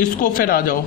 इसको फिर आ जाओ,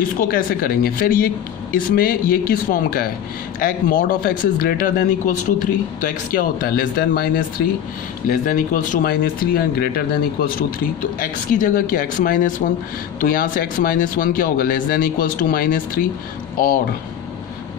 इसको कैसे करेंगे फिर, ये इसमें ये किस फॉर्म का है, एक mod of x is greater than equals to 3, तो एक्स क्या होता है less than -3, less than equals to -3 and greater than equals to 3, तो एक्स की जगह क्या एक्स -1, तो यहाँ से एक्स -1 क्या होगा लेस देन इक्वल्स टू -3 और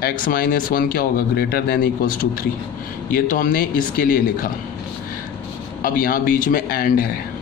एक्स -1 क्या होगा ग्रेटर देन इक्वल्स टू 3। ये तो हमने इसके लिए लिखा। अब यहाँ बीच में एंड है,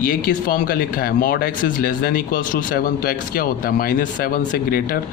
ये किस फॉर्म का लिखा है, mod x is less than equals to 7, तो एक्स क्या होता है -7 से ग्रेटर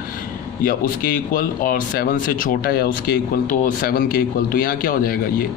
या उसके इक्वल और 7 से छोटा या उसके इक्वल, तो 7 के इक्वल, तो यहाँ क्या हो जाएगा ये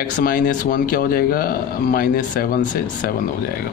x -1 क्या हो जाएगा -7 से 7 हो जाएगा।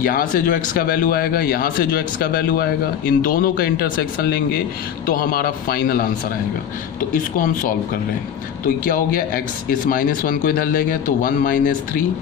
यहाँ से जो x का वैल्यू आएगा, यहाँ से जो x का वैल्यू आएगा, इन दोनों का इंटरसेक्शन लेंगे तो हमारा फाइनल आंसर आएगा। तो इसको हम सॉल्व कर रहे हैं, तो क्या हो गया x इस -1 को इधर ले गए तो 1 - 3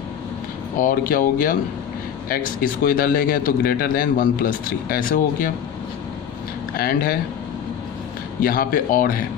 और क्या हो गया x इसको इधर ले गए तो ग्रेटर देन 1 + 3, ऐसे हो गया। एंड है यहाँ पे और है,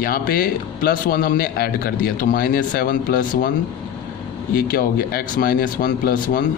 यहाँ पे +1 हमने ऐड कर दिया तो -7 + 1 ये क्या हो गया x -1 + 1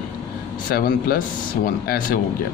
7 + 1 ऐसे हो गया।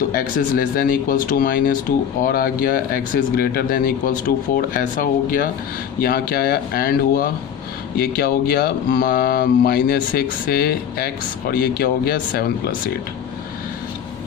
तो x is less than equals to -2 और आ गया x is greater than equals to 4 ऐसा हो गया। यहाँ क्या आया एंड हुआ, ये क्या हो गया -6 से x और ये क्या हो गया 7 + 8।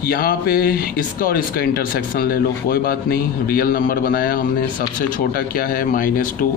यहाँ पे इसका और इसका इंटरसेक्शन ले लो, कोई बात नहीं, रियल नंबर बनाया हमने। सबसे छोटा क्या है -2,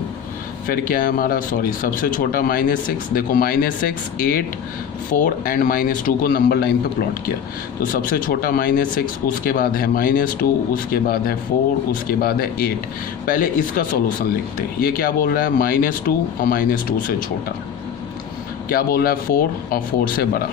फिर क्या है हमारा सबसे छोटा -6, देखो -6 8 4 एंड -2 को नंबर लाइन पे प्लॉट किया, तो सबसे छोटा -6, उसके बाद है -2, उसके बाद है 4, उसके बाद है 8। पहले इसका सॉल्यूशन लिखते हैं। ये क्या बोल रहा है -2 और -2 से छोटा, क्या बोल रहा है 4 और 4 से बड़ा।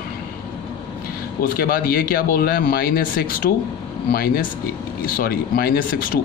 उसके बाद ये क्या बोल रहा है -6 to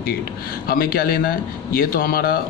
8। हमें क्या लेना है, ये तो हमारा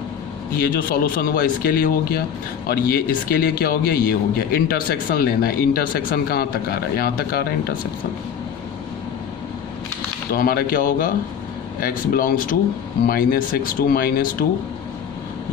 ये जो सॉल्यूशन हुआ इसके लिए हो गया और ये इसके लिए क्या हो गया ये हो गया। इंटरसेक्शन लेना है, इंटरसेक्शन कहाँ तक आ रहा है, यहाँ तक आ रहा है इंटरसेक्शन, तो हमारा क्या होगा x belongs to -6 to -2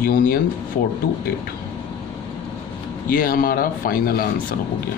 union 4 to 8। ये हमारा फाइनल आंसर हो गया।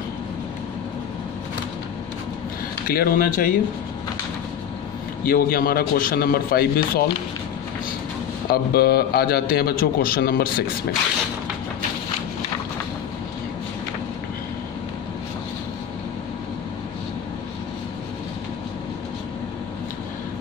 क्लियर होना चाहिए। ये हो गया हमारा क्वेश्चन नंबर 5 भी सॉल्व। अब आ जाते हैं बच्चों क्वेश्चन नंबर 6 में।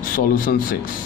सॉल्यूशन 6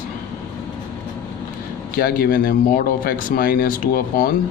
क्या गिवन है, mod of x -2 upon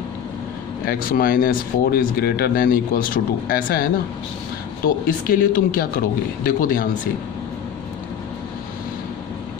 x -4 is greater than equals to 2, ऐसा है ना। तो इसके लिए तुम क्या करोगे, देखो ध्यान से,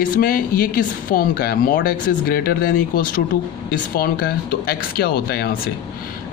इसमें ये किस फॉर्म का है, mod x is greater than equals to 2, इस फॉर्म का है। तो x क्या होता है यहाँ से,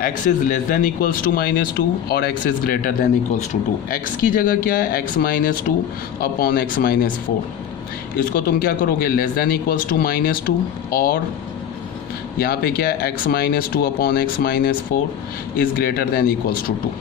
x is less than equals to -2 और x is greater than equals to 2। x की जगह क्या है x -2 अपॉन x -4, इसको तुम क्या करोगे लेस देन इक्वल्स टू -2 और यहाँ पे क्या है x -2 upon x -4 is greater than equals to 2।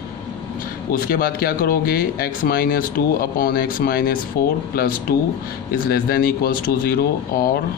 उसके बाद क्या करोगे x -2 upon x -4 plus 2 is less than equals to 0 और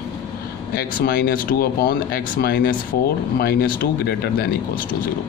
x -2 upon x -4 -2 greater than equals to 0।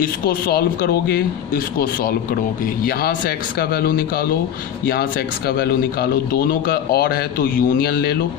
इसको सॉल्व करोगे, इसको सॉल्व करोगे, यहाँ से x का वैल्यू निकालो, यहाँ से x का वैल्यू निकालो, दोनों का और है तो यूनियन ले लो,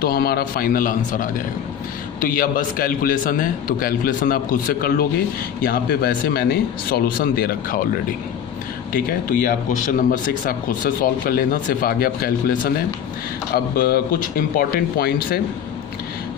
तो हमारा फाइनल आंसर आ जाएगा। तो यह बस कैलकुलेशन है, तो कैलकुलेशन आप खुद से कर लोगे। यहाँ पे वैसे मैंने सॉल्यूशन दे रखा ऑलरेडी, ठीक है। तो ये आप क्वेश्चन नंबर 6 आप खुद से सॉल्व कर लेना, सिर्फ आगे आप कैलकुलेशन है। अब कुछ इम्पॉर्टेंट पॉइंट्स हैं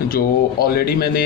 जो ऑलरेडी मैंने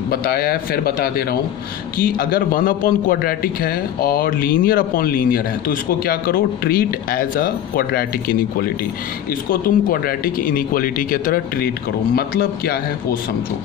बताया है, फिर बता दे रहा हूँ कि अगर 1 अपॉन क्वाड्रेटिक है और लीनियर अपॉन लीनियर है तो इसको क्या करो, treat as a quadratic inequality. इसको तुम क्वाड्रेटिक इनइक्वालिटी की तरह ट्रीट करो। मतलब क्या है वो समझो,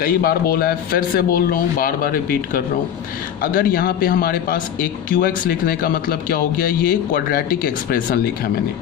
कई बार बोला है, फिर से बोल रहा हूँ, बार बार रिपीट कर रहा हूँ। अगर यहाँ पे हमारे पास एक QX लिखने का मतलब क्या हो गया, ये क्वाड्रेटिक एक्सप्रेशन लिखा है मैंने।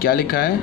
क्या लिखा है,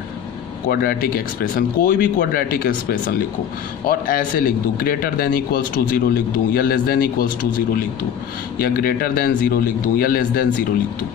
क्वाड्रेटिक एक्सप्रेशन। कोई भी क्वाड्रेटिक एक्सप्रेशन लिखो और ऐसे लिख दूँ, ग्रेटर देन इक्वल्स टू 0 लिख दूँ या लेस देन इक्वल्स टू 0 लिख दूँ या ग्रेटर देन 0 लिख दूँ या लेस देन 0 लिख दूँ।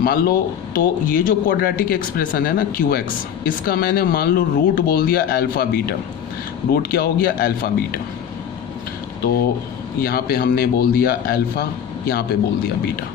मान लो तो ये जो क्वाड्रेटिक एक्सप्रेशन है ना QX, इसका मैंने मान लो रूट बोल दिया अल्फ़ा बीटा। रूट क्या हो गया, अल्फ़ा बीटा। तो यहाँ पे हमने बोल दिया अल्फ़ा, यहाँ पे बोल दिया बीटा।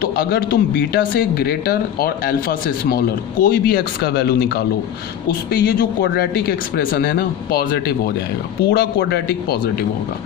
तो अगर तुम बीटा से ग्रेटर और अल्फा से स्मॉलर कोई भी एक्स का वैल्यू निकालो, उस पे ये जो क्वाड्रेटिक एक्सप्रेशन है ना पॉजिटिव हो जाएगा, पूरा क्वाड्रेटिक पॉजिटिव होगा।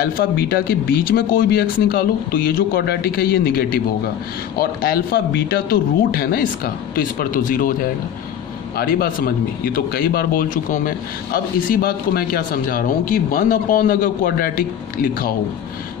अल्फा बीटा के बीच में कोई भी एक्स निकालो तो ये जो क्वाड्रेटिक है ये निगेटिव होगा, और अल्फा बीटा तो रूट है ना इसका, तो इस पर तो ज़ीरो हो जाएगा। आ रही बात समझ में? ये तो कई बार बोल चुका हूँ मैं। अब इसी बात को मैं क्या समझा रहा हूँ कि 1 अगर क्वाड्रेटिक लिखा हो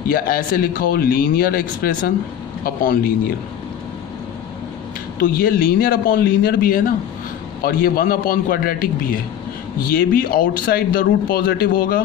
या ऐसे लिखा हो लीनियर एक्सप्रेशन अपॉन लीनियर, तो ये लीनियर अपॉन लीनियर भी है ना, और ये 1 क्वाड्रेटिक भी है। ये भी आउटसाइड द रूट पॉजिटिव होगा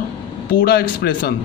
पूरा एक्सप्रेशन,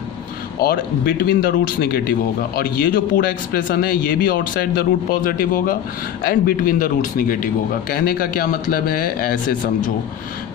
और बिटवीन द रूट्स नेगेटिव होगा, और ये जो पूरा एक्सप्रेशन है ये भी आउटसाइड द रूट पॉजिटिव होगा and between the roots negative होगा। कहने का क्या मतलब है, ऐसे समझो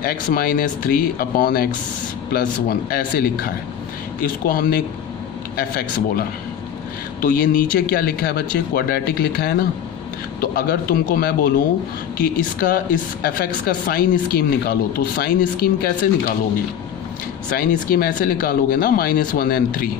x - 3 अपॉन x + 1 ऐसे लिखा है, इसको हमने fx बोला। तो ये नीचे क्या लिखा है बच्चे, क्वाड्रेटिक लिखा है ना। तो अगर तुमको मैं बोलूँ कि इसका इस fx का साइन स्कीम निकालो, तो साइन स्कीम कैसे निकालोगे, साइन स्कीम ऐसे निकालोगे ना -1 और 3,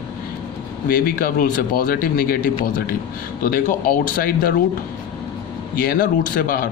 वेवी कर्व रूल से, पॉजिटिव नेगेटिव पॉजिटिव। तो देखो आउटसाइड द रूट ये है ना, रूट से बाहर,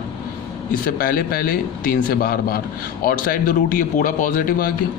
इससे पहले 3 से बाहर, आउटसाइड द रूट ये पूरा पॉजिटिव आ गया,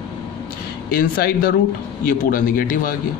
इनसाइड द रूट ये पूरा नेगेटिव आ गया।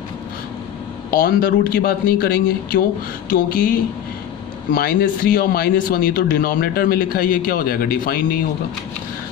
ऑन द रूट की बात नहीं करेंगे, क्यों, क्योंकि -3 और -1 ये तो डिनोमिनेटर में लिखा है, ये क्या हो जाएगा, डिफाइन नहीं होगा।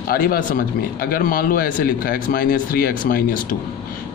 आ रही बात समझ में? अगर मान लो ऐसे लिखा है x - 3 x - 2,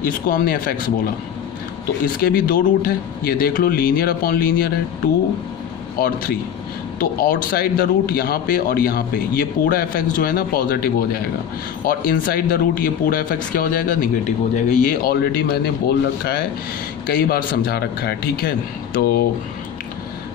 इसको हमने fx बोला, तो इसके भी 2 रूट हैं, ये देख लो लीनियर अपॉन लीनियर है, 2 और 3। तो आउटसाइड द रूट यहाँ पे और यहाँ पे ये पूरा fx जो है ना पॉजिटिव हो जाएगा, और इनसाइड द रूट ये पूरा fx क्या हो जाएगा, निगेटिव हो जाएगा। ये ऑलरेडी मैंने बोल रखा है, कई बार समझा रखा है, ठीक है। तो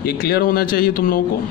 ये क्लियर होना चाहिए तुम लोगों को।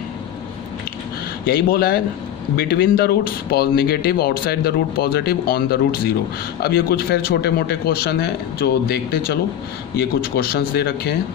यही बोला है, between the roots negative, outside the root positive, on the root 0। अब ये कुछ फिर छोटे मोटे क्वेश्चन हैं जो देखते चलो। ये कुछ क्वेश्चंस दे रखे हैं,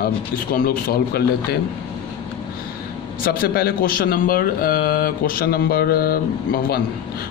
अब इसको हम लोग सॉल्व कर लेते हैं। सबसे पहले question number 1,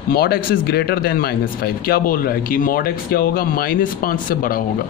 mod x is greater then -5। क्या बोल रहा है कि मॉड x क्या होगा, -5 से बड़ा होगा।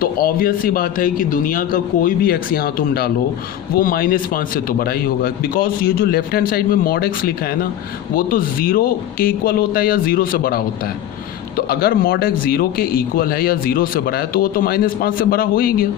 तो ऑब्वियस सी बात है कि दुनिया का कोई भी x यहाँ तुम डालो वो -5 से तो बड़ा ही होगा, बिकॉज ये जो लेफ्ट हैंड साइड में मॉड x लिखा है ना, वो तो 0 के इक्वल होता है या 0 से बड़ा होता है। तो अगर मॉड x 0 के इक्वल है या 0 से बड़ा है तो वो तो -5 से बड़ा हो ही गया।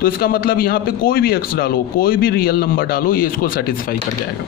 तो इसका मतलब यहाँ पे कोई भी x डालो, कोई भी रियल नंबर डालो, ये इसको सेटिस्फाई कर जाएगा,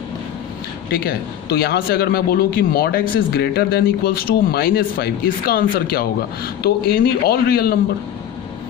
ठीक है। तो यहाँ से अगर मैं बोलूँ कि mod x is greater than equals to -5, इसका आंसर क्या होगा, तो any all real number,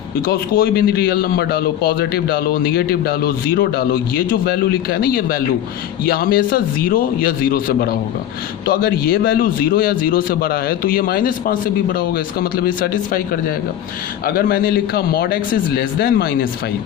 because कोई भी रियल नंबर डालो, पॉजिटिव डालो, निगेटिव डालो, 0 डालो, ये जो वैल्यू लिखा है ना, ये वैल्यू ये हमेशा 0 या 0 से बड़ा होगा। तो अगर ये वैल्यू 0 या 0 से बड़ा है तो ये -5 से भी बड़ा होगा, इसका मतलब ये सेटिस्फाई कर जाएगा। अगर मैंने लिखा mod x is less then -5,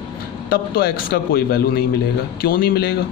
तब तो x का कोई वैल्यू नहीं मिलेगा। क्यों नहीं मिलेगा,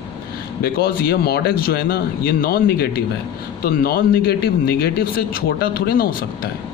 बिकॉज ये मॉड x जो है ना ये नॉन निगेटिव है, तो नॉन निगेटिव से छोटा थोड़ी ना हो सकता है।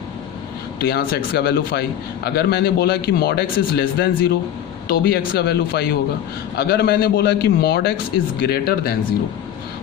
तो यहाँ से x का वैल्यू 5। अगर मैंने बोला कि mod x is less then 0 तो भी x का वैल्यू 5 होगा। अगर मैंने बोला कि mod x is greater than 0,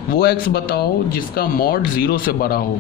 वो x बताओ जिसका मॉड 0 से बड़ा हो।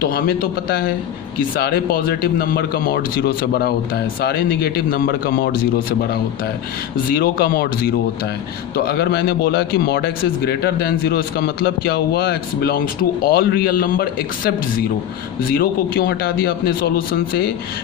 तो हमें तो पता है कि सारे पॉजिटिव नंबर का मॉड 0 से बड़ा होता है, सारे नेगेटिव नंबर का मॉड 0 से बड़ा होता है, 0 का मॉड 0 होता है। तो अगर मैंने बोला कि mod x is greater than 0, इसका मतलब क्या हुआ, x belongs to all real number except 0। 0 को क्यों हटा दिया अपने सॉल्यूशन से,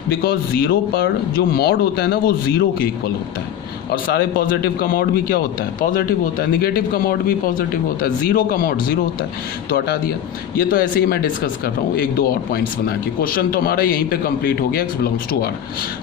बिकॉज 0 पर जो मॉड होता है ना वो 0 के इक्वल होता है, और सारे पॉजिटिव का मॉड भी क्या होता है, पॉजिटिव होता है, नेगेटिव का मॉड भी पॉजिटिव होता है, 0 का मॉड 0 होता है, तो हटा दिया। ये तो ऐसे ही मैं डिस्कस कर रहा हूँ, 1-2 और पॉइंट्स बना के। क्वेश्चन तो हमारा यहीं पे कंप्लीट हो गया, x बिलोंग्स टू r।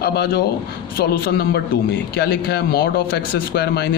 अब आ जाओ सॉल्यूशन नंबर 2 में, क्या लिखा है, mod of x² -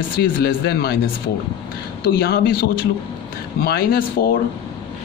3 is less then -4। तो यहाँ भी सोच लो, -4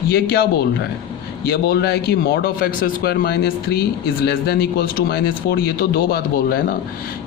ये क्या बोल रहा है, ये बोल रहा है कि mod of x² - 3 is less than equals to -4। ये तो 2 बात बोल रहा है ना,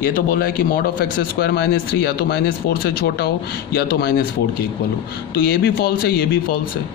ये तो बोल रहा है कि मॉड ऑफ x² - 3 या तो -4 से छोटा हो या तो -4 के इक्वल हो। तो ये भी फॉल्स है, ये भी फॉल्स है।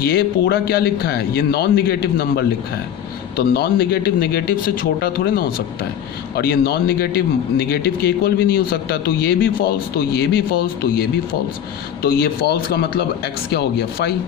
ये पूरा क्या लिखा है, ये नॉन निगेटिव नंबर लिखा है, तो नॉन निगेटिव से छोटा थोड़े ना हो सकता है, और ये नॉन निगेटिव के इक्वल भी नहीं हो सकता। तो ये भी फॉल्स, तो ये भी फॉल्स, तो ये भी फॉल्स। तो ये फॉल्स का मतलब x क्या हो गया, 5।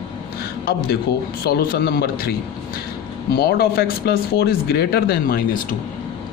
अब देखो solution number 3, mod of x + 4 is greater then -2।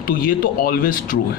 तो ये तो ऑलवेज ट्रू है,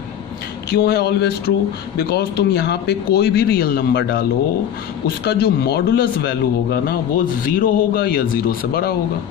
क्यों है ऑलवेज ट्रू? बिकॉज तुम यहाँ पे कोई भी रियल नंबर डालो, उसका जो मॉडुलस वैल्यू होगा ना वो 0 होगा या 0 से बड़ा होगा।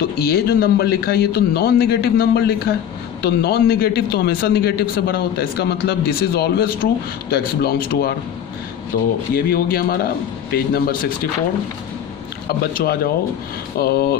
तो ये जो नंबर लिखा है ये तो नॉन नेगेटिव नंबर लिखा है, तो नॉन नेगेटिव तो हमेशा नेगेटिव से बड़ा होता है, इसका मतलब दिस इज ऑलवेज ट्रू, तो x बिलोंग्स टू R। तो ये भी हो गया हमारा पेज नंबर 64। अब बच्चों आ जाओ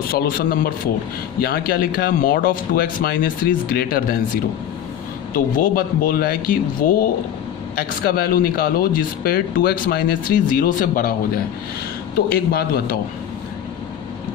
सॉल्यूशन नंबर 4। यहाँ क्या लिखा है? Mod of 2x minus 3 is greater than 0। तो वो बोल रहा है कि वो x का वैल्यू निकालो जिस पे 2x माइनस 3 0 से बड़ा हो जाए। तो एक बात बताओ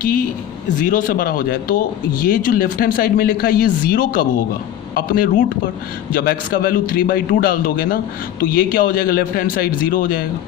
कि 0 से बड़ा हो जाए, तो ये जो लेफ्ट हैंड साइड में लिखा है ये 0 कब होगा? अपने रूट पर। जब x का वैल्यू 3/2 डाल दोगे ना तो ये क्या हो जाएगा? लेफ्ट हैंड साइड 0 हो जाएगा।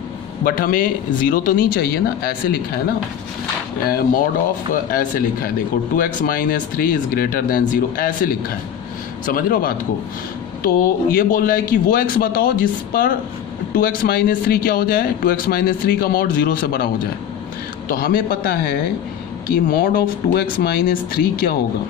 बट हमें 0 तो नहीं चाहिए ना, ऐसे लिखा है ना, मॉड ऑफ ऐसे लिखा है, देखो 2x minus 3 is greater than 0 ऐसे लिखा है, समझ रहे हो बात को? तो ये बोल रहा है कि वो x बताओ जिस पर 2x माइनस 3 क्या हो जाए? 2x माइनस 3 का मॉड 0 से बड़ा हो जाए। तो हमें पता है कि मॉड ऑफ 2x माइनस 3 क्या होगा?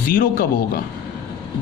0 कब होगा?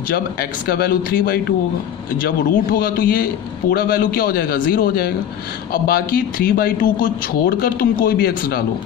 जब x का वैल्यू 3/2 होगा। जब रूट होगा तो ये पूरा वैल्यू क्या हो जाएगा? 0 हो जाएगा। अब बाकी 3/2 को छोड़कर तुम कोई भी x डालो,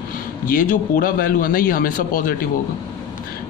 ये जो पूरा वैल्यू है ना ये हमेशा पॉजिटिव होगा,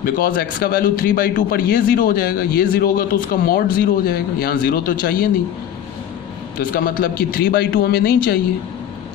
बिकॉज x का वैल्यू 3/2 पर ये 0 हो जाएगा, ये 0 होगा तो उसका मॉड 0 हो जाएगा। यहाँ 0 तो चाहिए नहीं, तो इसका मतलब कि 3/2 हमें नहीं चाहिए।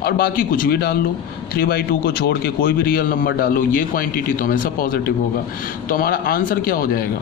और बाकी कुछ भी डाल लो, 3/2 को छोड़ के कोई भी रियल नंबर डालो, ये क्वांटिटी तो हमेशा पॉजिटिव होगा। तो हमारा आंसर क्या हो जाएगा?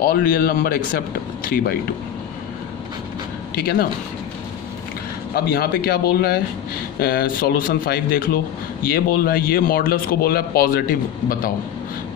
All real number accept 3/2। ठीक है ना? अब यहाँ पे क्या बोल रहा है? सॉल्यूशन 5 देख लो। ये बोल रहा है, ये मॉडुलस को बोल रहा है पॉजिटिव बताओ।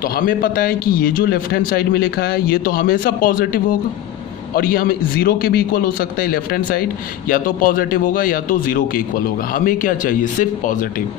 तो हमें पता है कि ये जो लेफ्ट हैंड साइड में लिखा है ये तो हमेशा पॉजिटिव होगा, और ये हमें 0 के भी इक्वल हो सकता है। लेफ्ट हैंड साइड या तो पॉजिटिव होगा या तो 0 के इक्वल होगा। हमें क्या चाहिए? सिर्फ पॉजिटिव।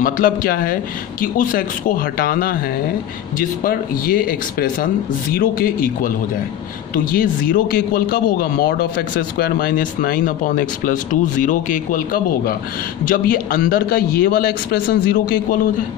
मतलब क्या है कि उस x को हटाना है जिस पर ये एक्सप्रेशन 0 के इक्वल हो जाए। तो ये 0 के इक्वल कब होगा? Mod of x² minus 9/x+2 0 के इक्वल कब होगा? जब ये अंदर का ये वाला एक्सप्रेशन 0 के इक्वल हो जाए।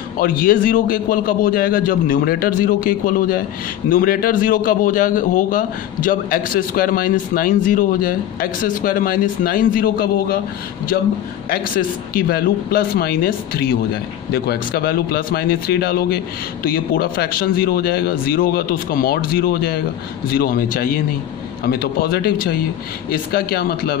और ये 0 के इक्वल कब हो जाएगा? जब न्यूमरेटर 0 के इक्वल हो जाए। न्यूमरेटर 0 कब हो जाएगा? होगा जब x² माइनस 9 0 हो जाए। x² माइनस 9 0 कब होगा? जब x की वैल्यू प्लस माइनस 3 हो जाए। देखो x का वैल्यू प्लस माइनस 3 डालोगे तो ये पूरा फ्रैक्शन 0 हो जाएगा। 0 होगा तो उसका मॉड 0 हो जाएगा। 0 हमें चाहिए नहीं, हमें तो पॉजिटिव चाहिए। इसका क्या मतलब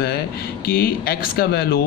है कि x का वैल्यू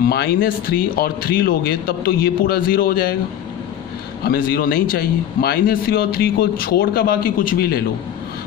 -3 और 3 लोगे तब तो ये पूरा 0 हो जाएगा। हमें 0 नहीं चाहिए। -3 और 3 को छोड़कर बाकी कुछ भी ले लो,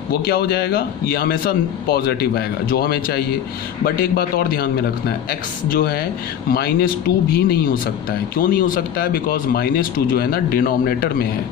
वो क्या हो जाएगा? ये हमेशा पॉजिटिव आएगा जो हमें चाहिए। बट एक बात और ध्यान में रखना है, x जो है -2 भी नहीं हो सकता है। क्यों नहीं हो सकता है? बिकॉज -2 जो है ना डिनोमिनेटर में है।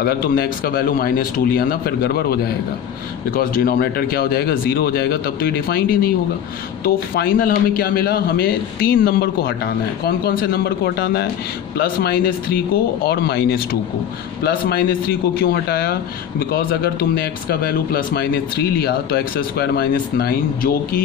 अगर तुमने x का वैल्यू -2 लिया ना फिर गड़बड़ हो जाएगा, बिकॉज डिनोमिनेटर क्या हो जाएगा? 0 हो जाएगा, तब तो ये डिफाइंड ही नहीं होगा। तो फाइनल हमें क्या मिला? हमें 3 नंबर को हटाना है। कौन कौन से नंबर को हटाना है? +-3 को और -2 को। +-3 को क्यों हटाया? बिकॉज अगर तुमने x का वैल्यू +-3 लिया तो x² माइनस 9 जो कि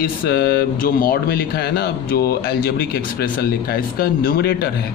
इस जो मॉड में लिखा है ना, जो एल्जेब्रिक एक्सप्रेशन लिखा है, इसका न्यूमरेटर है।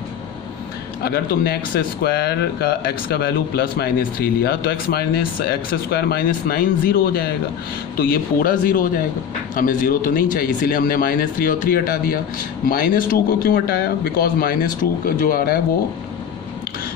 अगर तुमने x का वैल्यू +-3 लिया तो x² माइनस 9 0 हो जाएगा, तो ये पूरा 0 हो जाएगा। हमें 0 तो नहीं चाहिए, इसीलिए हमने -3 और 3 हटा दिया। -2 को क्यों हटाया? बिकॉज -2 का जो आ रहा है वो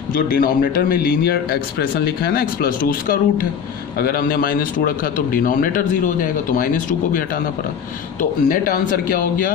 जो डिनोमिनेटर में लीनियर एक्सप्रेशन लिखा है ना x+2 उसका रूट है। अगर हमने -2 रखा तो डिनोमिनेटर 0 हो जाएगा, तो -2 को भी हटाना पड़ा। तो नेट आंसर क्या हो गया?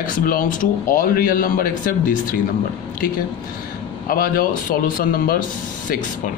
x belongs to all real number except this 3 number. ठीक है, अब आ जाओ सॉल्यूशन नंबर 6 पर।